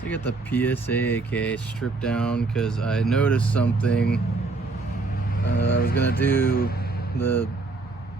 So I got the PSAK stripped down because I noticed something. I was gonna do the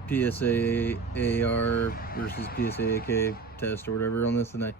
PSAAR versus PSAK test or whatever on this, and I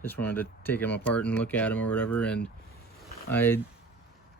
just wanted to take them apart and look at them or whatever, and I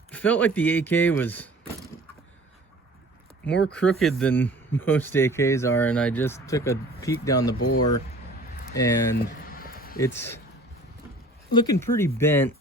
felt like the AK was more crooked than most AKs are, and I just took a peek down the bore and it's looking pretty bent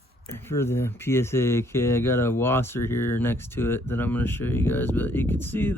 for the PSAK. I got a wasser here next to it that I'm going to show you guys, but you can see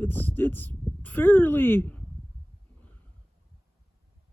it's fairly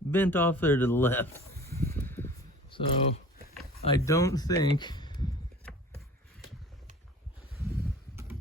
bent off there to the left. So I don't think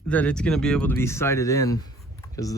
that it's going to be able to be sighted in because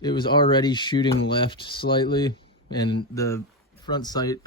it was already shooting left slightly, and the front sight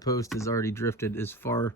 post is already drifted as far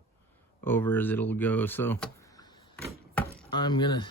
over as it'll go. So I'm gonna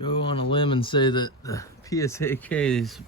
go on a limb and say that the PSAK is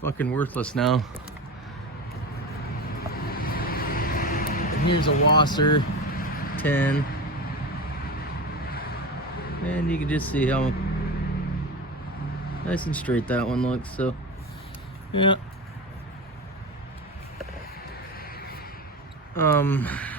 fucking worthless now. And here's a Wasser 10, and you can just see how nice and straight that one looks. So yeah,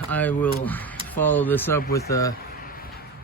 I will follow this up with a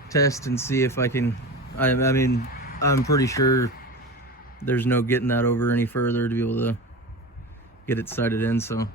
test and see if I can. I mean, I'm pretty sure there's no getting that over any further to be able to get it sighted in. So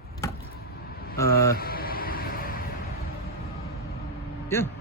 yeah,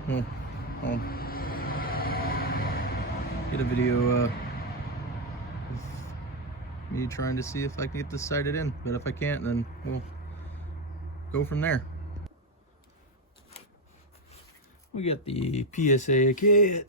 well, I'll get a video me trying to see if I can get this sighted in, but if I can't, then we'll go from there. We got the PSAK at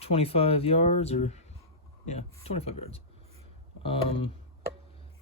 25 yards, or yeah, 25 yards. If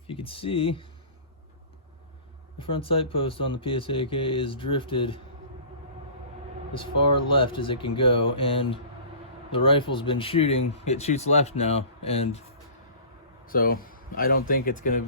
you can see, the front sight post on the PSAK is drifted as far left as it can go, and the rifle's been shooting. It shoots left now, and so I don't think it's gonna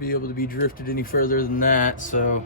be able to be drifted any further than that. So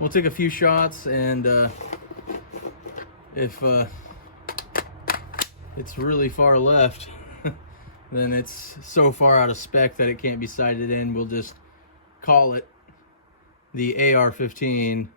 we'll take a few shots, and if it's really far left, then it's so far out of spec that it can't be sighted in. We'll just call it the AR-15-1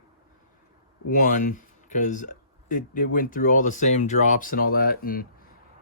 because it went through all the same drops and all that, and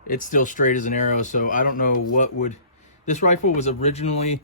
it's still straight as an arrow. So I don't know what would. This rifle was originally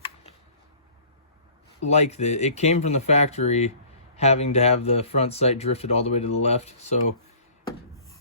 like this. It came from the factory having to have the front sight drifted all the way to the left. So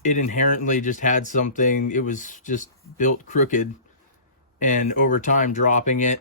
it inherently just had something. It was just built crooked. And over time, dropping it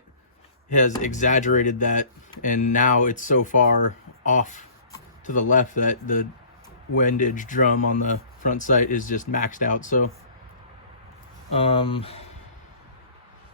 has exaggerated that. And now it's so far off to the left that the windage drum on the front sight is just maxed out. So,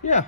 yeah.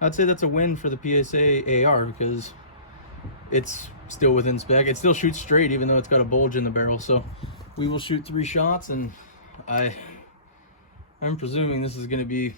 I'd say that's a win for the PSA AR because it's still within spec. It still shoots straight even though it's got a bulge in the barrel. So we will shoot 3 shots, and I'm presuming this is going to be,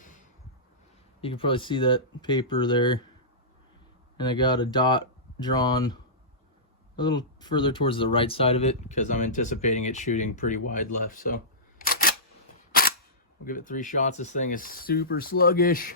you can probably see that paper there, and I got a dot drawn a little further towards the right side of it because I'm anticipating it shooting pretty wide left. So we'll give it 3 shots. This thing is super sluggish.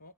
Well,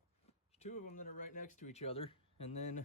there's 2 of them that are right next to each other, and then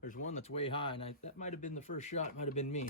there's one that's way high, and that might have been the first shot, might have been me.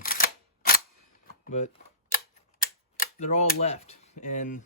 But they're all left, and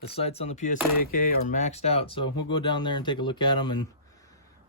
the sights on the PSAK are maxed out, so we'll go down there and take a look at them, and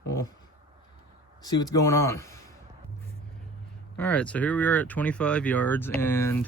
we'll see what's going on. Alright, so here we are at 25 yards, and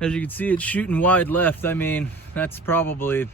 as you can see, it's shooting wide left. I mean, that's probably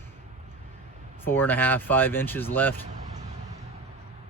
4.5, 5 inches left.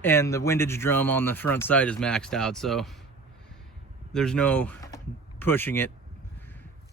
And the windage drum on the front side is maxed out, so there's no pushing it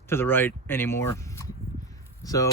to the right anymore. So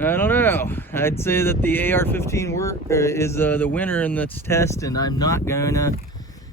I don't know. I'd say that the AR-15 is the winner in this test, and I'm not gonna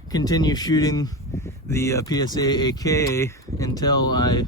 continue shooting the PSAK until I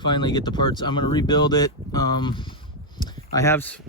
finally get the parts. I'm gonna rebuild it. I have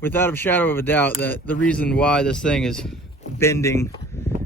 without a shadow of a doubt, that the reason why this thing is bending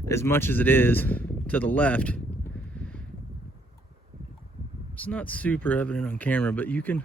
as much as it is to the left, it's not super evident on camera, but you can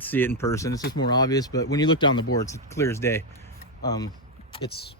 see it in person. It's just more obvious, but when you look down the board, it's clear as day. It's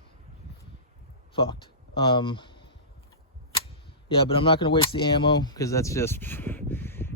fucked. Yeah, but I'm not gonna waste the ammo, because that's just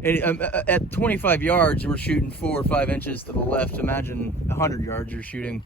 at 25 yards we're shooting 4 or 5 inches to the left. Imagine 100 yards you're shooting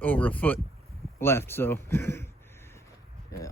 over a foot left. So yeah.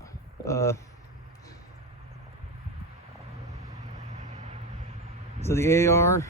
So the AR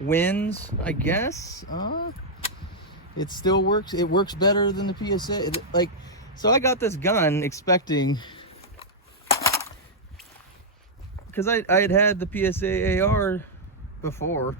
wins, I guess. It still works. It works better than the PSA. Like, so I got this gun expecting, because I had the PSA AR before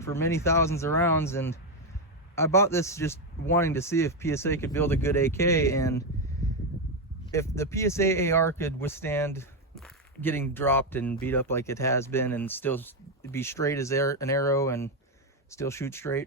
for many thousands of rounds, and I bought this just wanting to see if PSA could build a good AK, and if the PSA AR could withstand getting dropped and beat up like it has been and still be straight as an arrow and still shoot straight,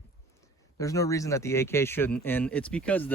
there's no reason that the AK shouldn't. And it's because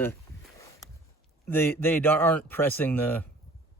they aren't pressing the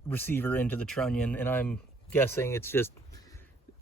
receiver into the trunnion, and I'm guessing it's just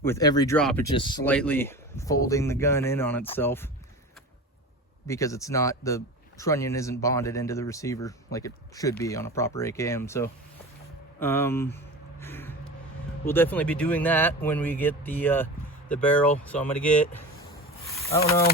with every drop it's just slightly folding the gun in on itself, because it's not, the trunnion isn't bonded into the receiver like it should be on a proper AKM. So we'll definitely be doing that when we get the barrel. So I'm gonna get, I don't know,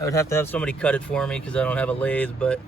I would have to have somebody cut it for me because I don't have a lathe, but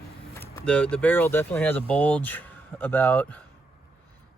the barrel definitely has a bulge about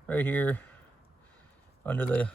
right here under the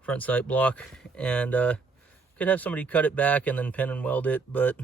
front sight block, and could have somebody cut it back and then pin and weld it, but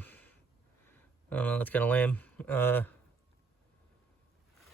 I don't know, that's kind of lame.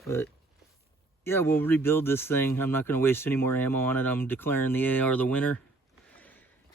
But yeah, we'll rebuild this thing. I'm not going to waste any more ammo on it. I'm declaring the AR the winner.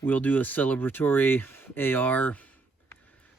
We'll do a celebratory AR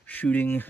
shooting,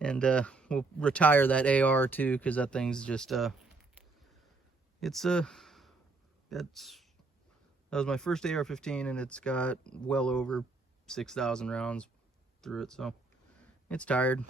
and we'll retire that AR too, because that thing's just that was my first AR-15, and it's got well over 6,000 rounds through it, so it's tired.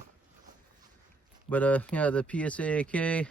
But yeah, the PSAK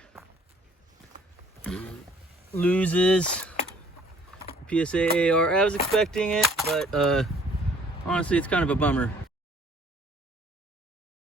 loses. PSA AR, I was expecting it, but honestly it's kind of a bummer.